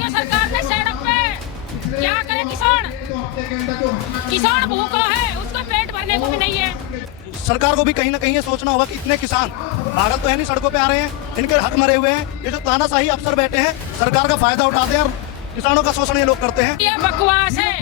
दिया सरकार ने सड़क पे। क्या करे किसान? किसान भूखा है, उसका पेट भरने को भी नहीं है। सरकार को भी कहीं ना कहीं ये सोचना होगा कि इतने किसान पागल तो है नहीं, सड़कों पे आ रहे हैं, इनके हक मरे हुए हैं। ये जो तानाशाही अफसर बैठे हैं सरकार का फायदा उठाते हैं और किसानों का शोषण ये लोग करते हैं। ये बकवास है।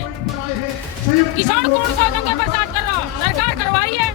किसान कौन सा दंगे फसाद कर रहा? सरकार करवा रही है,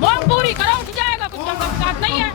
मांग पूरी करो, उठ जाएगा। कुछ दंगा फसाद नहीं है।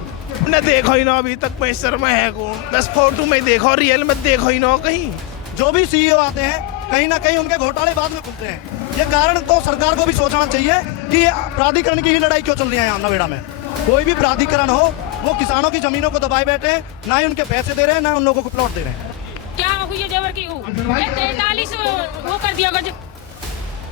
ने देखो ही ना अभी तक मैसर में है कौन? बस फोटो में देखो, रियल में देखो ही ना कहीं। जो भी सीईओ आते हैं कहीं ना कहीं उनके घोटाले बाद में खुलते हैं। ये कारण तो सरकार को भी सोचना चाहिए कि ये प्राधिकरण की ही लड़ाई क्यों चल रही है यहाँ नोएडा में। कोई भी प्राधिकरण हो वो किसानों की जमीनों को दबाए बैठे हैं, ना ही उनके पैसे दे रहे हैं, ना उन लोगों को प्लॉट दे रहे हैं। क्या हुई है जेवर की? 43 वो कर दिया गज।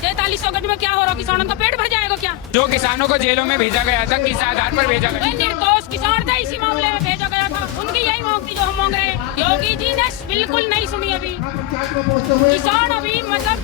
4300 गज में क्या हो रहा? किसानों का पेट भर जाएगा क्या? जो किसानों को जेलों में भेजा गया था, किस आधार पर भेजा गया? निर्दोष किसान था, इसी मामले में भेजा गया था। उनकी यही मांग थी जो हम मांग रहे हैं। योगी जी ने बिल्कुल नहीं सुनी। अभी किसान अभी मतलब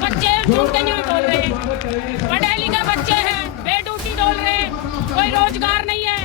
बच्चे ढूंढ के नहीं डोल रहे हैं, पढ़े लिखे बच्चे हैं, बेड्यूटी डोल रहे हैं, कोई रोजगार नहीं है।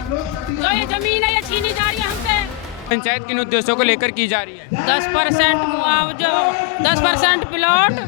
जो ये जमीन है ये छीनी जा रही है हमसे। पंचायत किन उद्देश्यों को लेकर की जा रही है? 10% मुआवजा, 10% प्लॉट,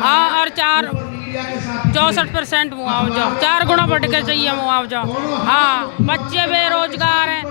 हाँ, और 64% मुआवजा। 4 गुना बढ़ के चाहिए मुआवजा। हाँ, बच्चे बेरोजगार हैं,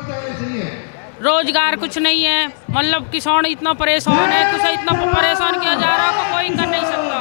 रोजगार कुछ नहीं है। मतलब किसान इतना परेशान है, किसे इतना परेशान किया जा रहा है कोई कर नहीं सकता।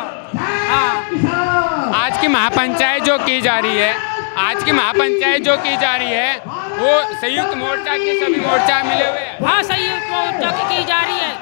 हाँ, आज की महापंचायत जो की जा रही है, आज की महापंचायत जो की जा रही है वो संयुक्त मोर्चा के सभी मोर्चा मिले हुए हैं। हाँ, संयुक्त मोर्चा की जा रही है।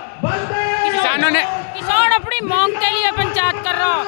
किसानों ने किसान अपनी मांग के लिए पंचायत कर रहा,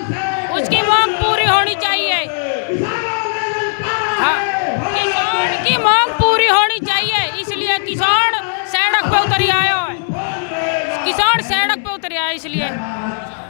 उसकी मांग पूरी होनी चाहिए। हाँ, किसान की मांग पूरी होनी चाहिए, इसलिए किसान सड़क पे उतर आया है। किसान सड़क पे उतर आया इसलिए।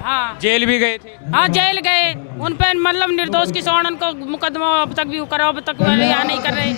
हाँ, जेल भी गए थे। हाँ, जेल गए। उन पे मतलब निर्दोष किसानों को मुकदमा अब तक भी करा, अब तक यहाँ नहीं कर रहे।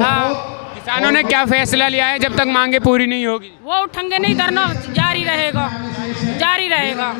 हाँ, किसानों ने क्या फैसला लिया है? जब तक मांगे पूरी नहीं होगी वो उठेंगे नहीं, धरना जारी रहेगा, जारी रहेगा।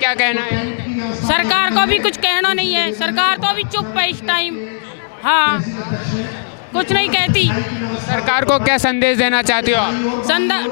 क्या कहना है? सरकार को भी कुछ कहना नहीं है, सरकार तो अभी चुप है इस टाइम। हाँ, कुछ नहीं कहती। सरकार को क्या संदेश देना चाहते हो आप?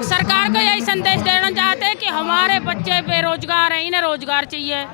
सरकार को यही संदेश देना चाहते हैं कि हमारे बच्चे बेरोजगार हैं, इन्हें रोजगार चाहिए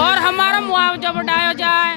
और हमारा मुआवजा बढ़ाया जाए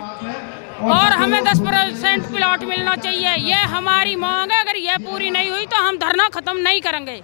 और हमें 10% प्लॉट मिलना चाहिए। ये हमारी मांग है। अगर ये पूरी नहीं हुई तो हम धरना खत्म नहीं करेंगे।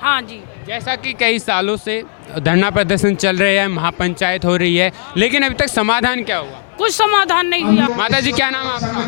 हाँ जी। जैसा कि कई सालों से धरना प्रदर्शन चल रहे हैं, महापंचायत हो रही है, लेकिन अभी तक समाधान क्या हुआ? कुछ समाधान नहीं हुआ। माता जी क्या नाम है आपका?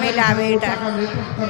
मिला बेटा,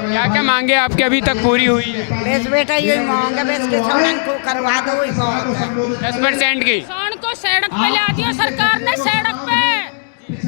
क्या क्या मांगे आपकी अभी तक पूरी हुई है? बस बेटा यही मांग है, बस किसानों को करवा दो ही बहुत है। 10% की। किसान को सड़क पे ला दिया सरकार ने, सड़क पे।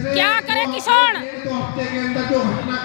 क्या करे किसान?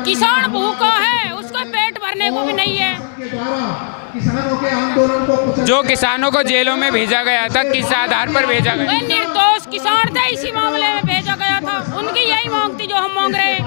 किसान भूखा है, उसका पेट भरने को भी नहीं है। जो किसानों को जेलों में भेजा गया था, किस आधार पर भेजा गया? निर्दोष किसान थे, इसी मामले में भेजा गया था। उनकी यही मांग थी जो हम मांग रहे हैं।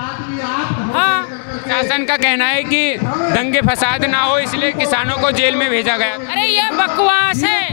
हाँ, शासन का कहना है कि दंगे फसाद ना हो इसलिए किसानों को जेल में भेजा गया। अरे ये बकवास है।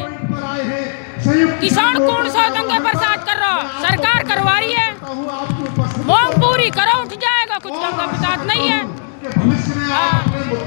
किसान कौन सा दंगे फसाद कर रहा? सरकार करवा रही है, मांग पूरी करो, उठ जाएगा। कुछ दंगा फसाद नहीं है।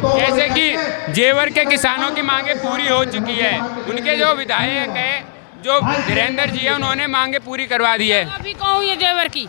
जैसे कि जेवर के किसानों की मांगे पूरी हो चुकी है, उनके जो विधायक है, जो धीरेन्द्र जी है, उन्होंने मांगे पूरी करवा दी है। अभी कहूँ ये जेवर की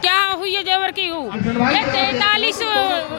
क्या हुई है? जेवर की ये 43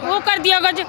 वो कर दिया गज।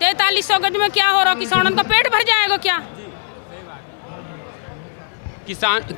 4300 गज में क्या हो रहा? किसानों का पेट भर जाएगा क्या?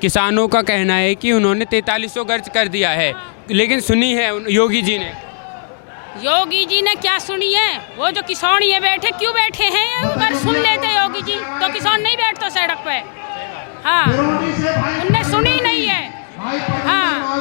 किसानों का कहना है कि उन्होंने 4300 गज कर दिया है, लेकिन सुनी है योगी जी ने। योगी जी ने क्या सुनी है? वो जो किसान ये बैठे क्यों बैठे हैं? अगर सुन लेते योगी जी तो किसान नहीं बैठता सड़क पे। हाँ, उनने सुनी नहीं है। हाँ,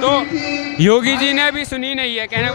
तो योगी जी ने भी सुनी नहीं है, कहना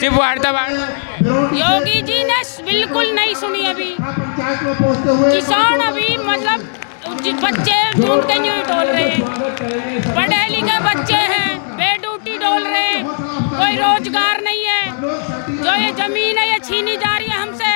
सिर्फ वार्तावार। योगी जी ने बिल्कुल नहीं सुनी अभी। किसान अभी मतलब बच्चे ढूंढ के नहीं डोल रहे हैं, पढ़े लिखे बच्चे हैं, बेड्यूटी डोल रहे हैं, कोई रोजगार नहीं है। जो ये जमीन है ये छीनी जा रही है हमसे।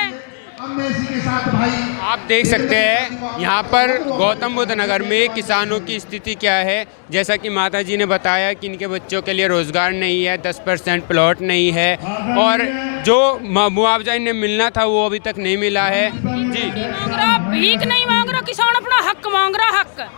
आप देख सकते हैं यहाँ पर गौतम बुद्ध नगर में किसानों की स्थिति क्या है। जैसा कि माता जी ने बताया कि इनके बच्चों के लिए रोजगार नहीं है, 10% प्लॉट नहीं है और जो मुआवजा इन्हें मिलना था वो अभी तक नहीं मिला है। जी, मांग रहा, भीख नहीं मांग रहा, किसान अपना हक मांग रहा, हक।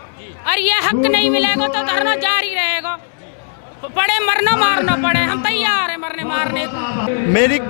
और ये हक नहीं मिलेगा तो धरना जारी रहेगा, पड़े मरना मारना पड़े, हम तैयार हैं मरने मारने को। मेरी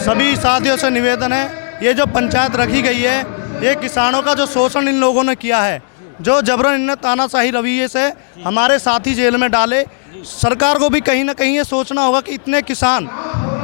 सभी साथियों से निवेदन है, ये जो पंचायत रखी गई है, ये किसानों का जो शोषण इन लोगों ने किया है, जो जबरन इन्हें तानाशाही रवैये से हमारे साथी जेल में डाले। सरकार को भी कहीं ना कहीं ये सोचना होगा कि इतने किसान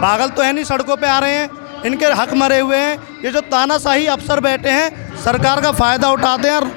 पागल तो है नहीं, सड़कों पे आ रहे हैं, इनके हक मरे हुए हैं। ये जो तानाशाही अफसर बैठे हैं, सरकार का फ़ायदा उठाते हैं और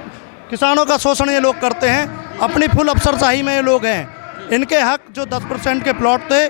किसानों का शोषण ये लोग करते हैं। अपनी फुल अफसरशाही में ये लोग हैं। इनके हक जो 10% के प्लॉट थे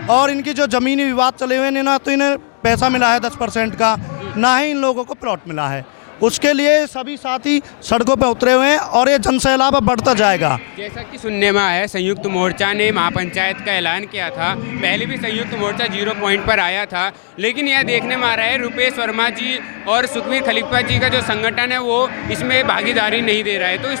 और इनकी जो ज़मीनी विवाद चले हुए हैं, ना तो इन्हें पैसा मिला है 10% का, ना ही इन लोगों को प्लॉट मिला है। उसके लिए सभी साथी सड़कों पर उतरे हुए हैं और ये जनसैलाब अब बढ़ता जाएगा। जैसा कि सुनने में आया, संयुक्त मोर्चा ने महापंचायत का ऐलान किया था। पहले भी संयुक्त मोर्चा 0 पॉइंट पर आया था, लेकिन यह देखने में आ रहा है रुपेश वर्मा जी और सुखबीर खलीफा जी का जो संगठन है वो इसमें भागीदारी नहीं दे रहा है। तो इस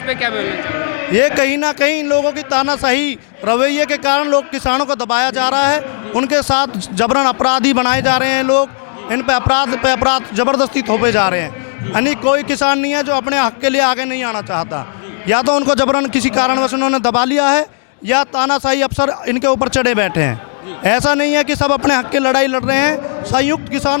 पर क्या बोलना चाहिए? ये कहीं ना कहीं इन लोगों की तानाशाही रवैये के कारण लोग किसानों को दबाया जा रहा है, उनके साथ जबरन अपराधी बनाए जा रहे हैं लोग, इन पे अपराध ज़बरदस्ती थोपे जा रहे हैं। यानी कोई किसान नहीं है जो अपने हक के लिए आगे नहीं आना चाहता, या तो उनको जबरन किसी कारणवश उन्होंने दबा लिया है या तानाशाही अफसर इनके ऊपर चढ़े बैठे हैं। ऐसा नहीं है कि सब अपने हक की लड़ाई लड़ रहे हैं। संयुक्त किसान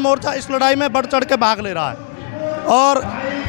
मोर्चा इस लड़ाई में बढ़ चढ़ के भाग ले रहा है और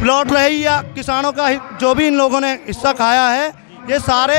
प्लॉट रही या किसानों का जो भी इन लोगों ने हिस्सा खाया है, ये सारे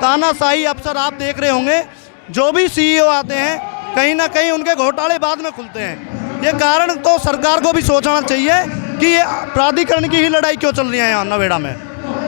तानाशाही अफसर आप देख रहे होंगे, जो भी CEO आते हैं कहीं ना कहीं उनके घोटाले बाद में खुलते हैं। ये कारण तो सरकार को भी सोचना चाहिए कि ये प्राधिकरण की ही लड़ाई क्यों चल रही है यहाँ नवेड़ा में।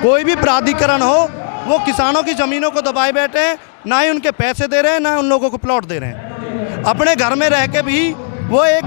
कोई भी प्राधिकरण हो, वो किसानों की ज़मीनों को दबाए बैठे हैं, ना ही उनके पैसे दे रहे हैं, ना उन लोगों को प्लॉट दे रहे हैं। अपने घर में रह के भी वो एक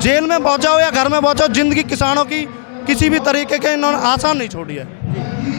जेल में पहुँचा हो या घर में पहुँचा हो, ज़िंदगी किसानों की किसी भी तरीके के इन्होंने आसान नहीं छोड़ी है।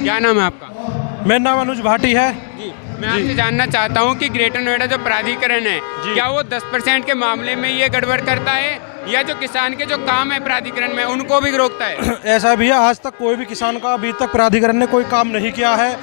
क्या नाम है आपका? मेरा नाम अनुज भाटी है। जी, मैं आपसे जानना चाहता हूं कि ग्रेटर नोएडा जो प्राधिकरण है, क्या वो 10% के मामले में ये गड़बड़ करता है या जो किसान के जो काम है प्राधिकरण में उनको भी रोकता है? ऐसा भी है, आज तक कोई भी किसान का अभी तक प्राधिकरण ने कोई काम नहीं किया है।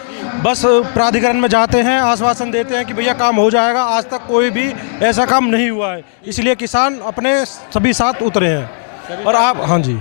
बस प्राधिकरण में जाते हैं, आश्वासन देते हैं कि भैया काम हो जाएगा। आज तक कोई भी ऐसा काम नहीं हुआ है, इसलिए किसान अपने सभी साथ उतरे हैं। और आप, हाँ जी,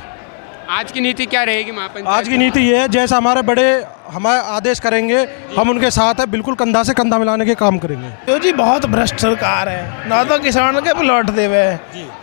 आज की नीति क्या रहेगी महापंचायत? आज की नीति ये है, जैसा हमारे बड़े हमारे आदेश करेंगे, हम उनके साथ है, बिल्कुल कंधा से कंधा मिलाने के काम करेंगे। तो जी बहुत भ्रष्ट सरकार है, ना तो किसान के प्लॉट देवे,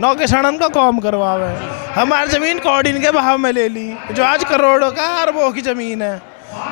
ना किसान का काम करवावे। हमारी जमीन कौड़ीन के भाव में ले ली, जो आज करोड़ों का अरबों की जमीन है।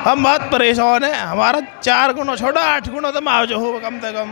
हम बहुत परेशान हैं। हमारा 4 गुना छोड़ा 8 गुना तो मुआवजा हो कम से कम,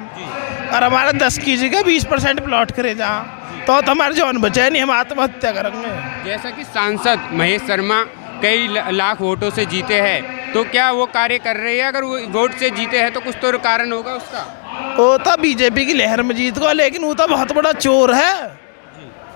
और हमारा 10 की जगह 20% प्लॉट करे जहाँ, तो हमारे जवान बचे नहीं, हम आत्महत्या करेंगे। जैसा कि सांसद महेश शर्मा कई लाख वोटों से जीते हैं, तो क्या वो कार्य कर रहे हैं? अगर वो वोट से जीते हैं तो कुछ तो कारण होगा उसका। वो तो बीजेपी की लहर में जीत गया, लेकिन वो तो बहुत बड़ा चोर है,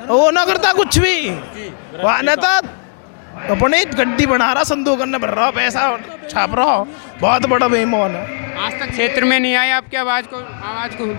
वो ना करता कुछ भी। वहाँ न तो अपने गड्डी बना रहा, संदूक में भर रहा, पैसा छाप रहा, बहुत बड़ा बेईमान है। आज तक क्षेत्र में नहीं आए आपकी आवाज को?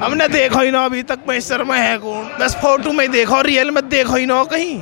हमने देखा ही ना अभी तक महेश शर्मा है कौन। 10 फोटो में देखो, रियल में देखो ही ना कहीं।